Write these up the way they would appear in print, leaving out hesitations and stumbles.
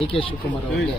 ಡಿ.ಕೆ. ಶಿವಕುಮಾರ್ ಅವರಿಗೆ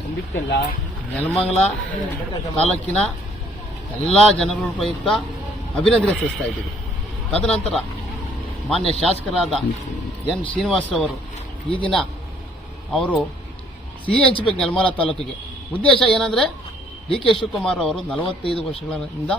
ನೆಲಮಂಗಲ ತಾಲೂಕಿನ ಎಲ್ಲ ಜನಗಳ ಉಪಯುಕ್ತ ಅಭಿನಂದನೆ ಸಲ್ಲಿಸ್ತಾ ಇದ್ದೀವಿ. ತದನಂತರ ಮಾನ್ಯ ಶಾಸಕರಾದ ಎನ್ ಶ್ರೀನಿವಾಸರವರು ಈ ದಿನ ಅವರು ಸಿಹಿ ಹಂಚಬೇಕು ನೆಲಮಂಗಲ ತಾಲೂಕಿಗೆ. ಉದ್ದೇಶ ಏನಂದರೆ ಡಿ.ಕೆ. ಶಿವಕುಮಾರ್ ಅವರು 45 ವರ್ಷಗಳಿಂದ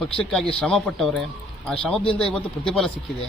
ಪಕ್ಷಕ್ಕಾಗಿ ಶ್ರಮ ಪಟ್ಟವರೇ. ಆ ಶ್ರಮದಿಂದ ಇವತ್ತು ಪ್ರತಿಫಲ ಸಿಕ್ಕಿದೆ.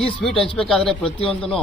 ಈ ಸ್ವೀಟ್ ಹಂಚಬೇಕಾದ್ರೆ ಪ್ರತಿಯೊಂದೂ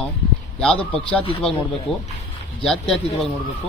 ಯಾವುದು ಪಕ್ಷಾತೀತವಾಗಿ ನೋಡಬೇಕು, ಜಾತ್ಯತೀತವಾಗಿ ನೋಡಬೇಕು.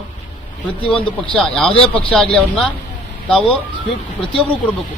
ಪ್ರತಿಯೊಂದು ಪಕ್ಷ, ಯಾವುದೇ ಪಕ್ಷ ಆಗಲಿ, ಅವ್ರನ್ನ ತಾವು ಸ್ವೀಟ್ ಪ್ರತಿಯೊಬ್ಬರು ಕೊಡಬೇಕು.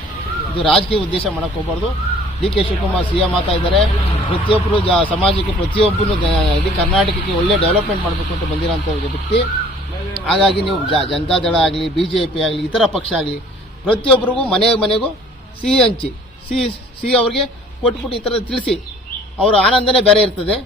ಇದು ರಾಜಕೀಯ ಉದ್ದೇಶ ಮಾಡೋಕ್ಕೆ ಹೋಗಬಾರ್ದು. ಡಿ.ಕೆ. ಶಿವಕುಮಾರ್ ಸಿಎಂ ಆಗ್ತಾ ಇದ್ದಾರೆ. ಪ್ರತಿಯೊಬ್ಬರು ಸಮಾಜಕ್ಕೆ, ಪ್ರತಿಯೊಬ್ಬರು ಇಡೀ ಕರ್ನಾಟಕಕ್ಕೆ ಒಳ್ಳೆ ಡೆವಲಪ್ಮೆಂಟ್ ಮಾಡಬೇಕು ಅಂತ ಬಂದಿರೋಂಥ ವ್ಯಕ್ತಿ. ಹಾಗಾಗಿ ನೀವು ಜನತಾದಳ ಆಗಲಿ, BJP ಆಗಲಿ, ಇತರ ಪಕ್ಷ ಆಗಲಿ, ಪ್ರತಿಯೊಬ್ಬರಿಗೂ ಮನೆಗೂ ಸಿಹಿ ಹಂಚಿ ಸಿಹಿ ಅವ್ರಿಗೆ ಕೊಟ್ಬಿಟ್ಟು ಈ ಥರ ತಿಳಿಸಿ ಅವರ ಆನಂದನೇ ಬೇರೆ ಇರ್ತದೆ.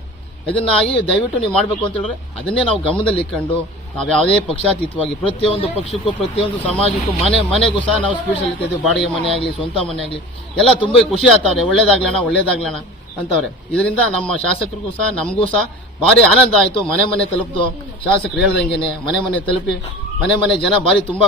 ಇದನ್ನಾಗಿ ದಯವಿಟ್ಟು ನೀವು ಮಾಡಬೇಕು ಅಂತ ಹೇಳಿದ್ರೆ ಅದನ್ನೇ ನಾವು ಗಮನದಲ್ಲಿ ಇಟ್ಕೊಂಡು ನಾವು ಯಾವುದೇ ಪಕ್ಷಾತೀತವಾಗಿ ಪ್ರತಿಯೊಂದು ಪಕ್ಷಕ್ಕೂ, ಪ್ರತಿಯೊಂದು ಸಮಾಜಕ್ಕೂ, ಮನೆಗೂ ಸಹ ನಾವು ಸ್ವೀಟ್ಸ್ ಇರ್ತಿದ್ದೀವಿ. ಬಾಡಿಗೆ ಮನೆ ಆಗಲಿ, ಸ್ವಂತ ಮನೆ ಆಗಲಿ, ಎಲ್ಲ ತುಂಬ ಖುಷಿ ಆಗ್ತಾವ್ರೆ. ಒಳ್ಳೇದಾಗ್ಲಣ ಅಂತವ್ರೆ. ಇದರಿಂದ ನಮ್ಮ ಶಾಸಕರಿಗೂ ಸಹ, ನಮಗೂ ಸಹ ಭಾರಿ ಆನಂದ ಆಯಿತು. ಮನೆ ತಲುಪ್ತು. ಶಾಸಕರು ಹೇಳ್ದಂಗೆ ಮನೆ ತಲುಪಿ ಮನೆ ಜನ ಭಾರಿ ತುಂಬ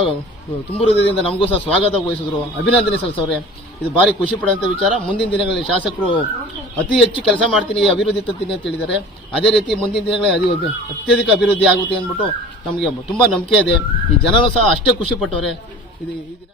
ಹೃದಯದಿಂದ ನಮಗೂ ಸಹ ಸ್ವಾಗತ ವಹಿಸಿದ್ರು, ಅಭಿನಂದನೆ ಸಲ್ಲಿಸವ್ರೆ. ಇದು ಭಾರಿ ಖುಷಿ ಪಡುವಂಥ ವಿಚಾರ. ಮುಂದಿನ ದಿನಗಳಲ್ಲಿ ಶಾಸಕರು ಅತಿ ಹೆಚ್ಚು ಕೆಲಸ ಮಾಡ್ತೀನಿ, ಅಭಿವೃದ್ಧಿ ತರ್ತೀನಿ ಅಂತ ಹೇಳಿದ್ದಾರೆ. ಅದೇ ರೀತಿ ಮುಂದಿನ ದಿನಗಳಲ್ಲಿ ಅತ್ಯಧಿಕ ಅಭಿವೃದ್ಧಿ ಆಗುತ್ತೆ ಅಂದ್ಬಿಟ್ಟು ನಮಗೆ ತುಂಬ ನಂಬಿಕೆ ಇದೆ. ಈ ಜನನೂ ಸಹ ಅಷ್ಟೇ ಖುಷಿ ಪಟ್ಟವ್ರೆ. ಇದು ಈ ದಿನ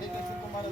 ಡಿ.ಕೆ. ಶಿವಕುಮಾರ್